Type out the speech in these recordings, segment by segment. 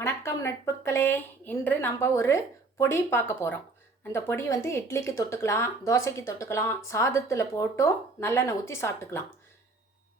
வணக்கம் நட்புக்களே. இன்று நம்ம ஒரு பொடி பார்க்க போகிறோம். அந்த பொடி வந்து இட்லிக்கு தொட்டுக்கலாம், தோசைக்கு தொட்டுக்கலாம், சாதத்தில் போட்டும் நல்லெண்ணெய் ஊற்றி சாப்பிட்டுக்கலாம்.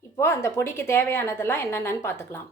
இப்போது அந்த பொடிக்கு தேவையானதெல்லாம் என்னென்னு பார்த்துக்கலாம்.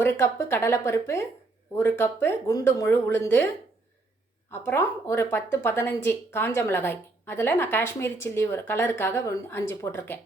1 கப்பு கடலைப்பருப்பு, 1 கப்பு குண்டு முழு உளுந்து, அப்புறம் ஒரு 10-15 காஞ்ச மிளகாய். அதில் நான் காஷ்மீரி சில்லி ஒரு கலருக்காக 5 போட்டிருக்கேன்.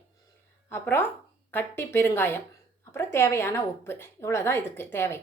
அப்புறம் கட்டி பெருங்காயம், அப்புறம் தேவையான உப்பு. இவ்வளோதான் இதுக்கு தேவை.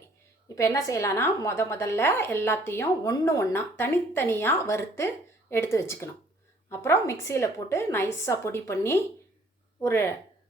இப்போ என்ன செய்யலான்னா, முதல்ல எல்லாத்தையும் ஒன்றா தனித்தனியாக வறுத்து எடுத்து வச்சுக்கணும். அப்புறம் மிக்சியில் போட்டு நைஸாக பொடி பண்ணி ஒரு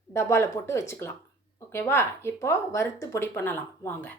டப்பாவில் போட்டு வச்சுக்கலாம். ஓகேவா? இப்போது வறுத்து பொடி பண்ணலாம் வாங்க.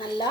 நல்லா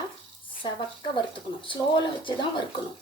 செவக்க வறுத்துக்கணும். ஸ்லோவில் வச்சு தான் வறுக்கணும்.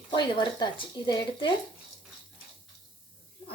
இப்போ இது வறுத்தாச்சு. இதை எடுத்து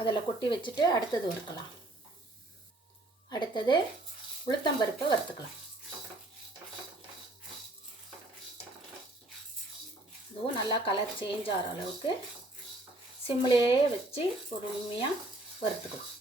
அதில் கொட்டி வச்சுட்டு அடுத்தது வறுக்கலாம். அடுத்தது உளுத்தம்பருப்பை வறுத்துக்கலாம். இதுவும் நல்லா கலர் சேஞ்ச் ஆகிற அளவுக்கு சிம்லேயே வச்சு பொறுமையாக வறுத்துக்கலாம்.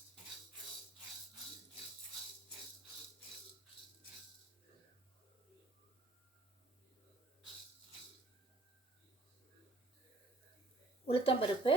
உளுத்தம்பருப்பு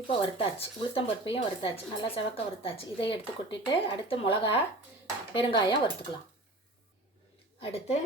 இப்போ வறுத்தாச்சு. உளுத்தம்பருப்பையும் வறுத்தாச்சு, நல்லா செவக்க வறுத்தாச்சு. இதை எடுத்து கொட்டிட்டு அடுத்து மிளகா பெருங்காயம் வறுத்துக்கலாம். அடுத்து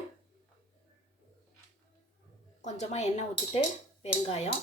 கொஞ்சமாக எண்ணெய் ஊற்றிட்டு பெருங்காயம்,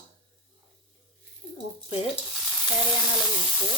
உப்பு, தேவையான அளவு உப்பு,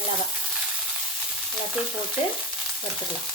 மிளகாய் எல்லாத்தையும் போட்டு வறுத்துக்கலாம்.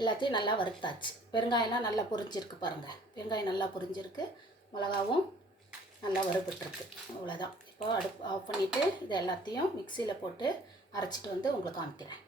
எல்லாத்தையும் நல்லா வறுத்தாச்சு. பெருங்காயம்லாம் நல்லா பொரிஞ்சிருக்கு பாருங்கள். பெருங்காயம் நல்லா பொரிஞ்சிருக்கு, மிளகாவும் நல்லா வறுபட்டுருக்கு. அவ்வளோதான். இப்போ அடுப்பு ஆஃப் பண்ணிவிட்டு இது எல்லாத்தையும் மிக்சியில் போட்டு அரைச்சிட்டு வந்து உங்களுக்கு காமிக்கிறேன்.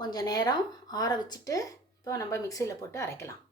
கொஞ்சம் நேரம் ஆற வச்சுட்டு இப்போ நம்ம மிக்சியில் போட்டு அரைக்கலாம்.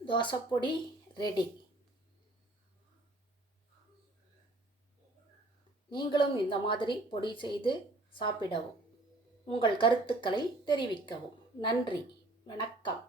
தோசைப்பொடி ரெடி. நீங்களும் இந்த மாதிரி பொடி செய்து சாப்பிடவும், உங்கள் கருத்துக்களை தெரிவிக்கவும். நன்றி, வணக்கம்.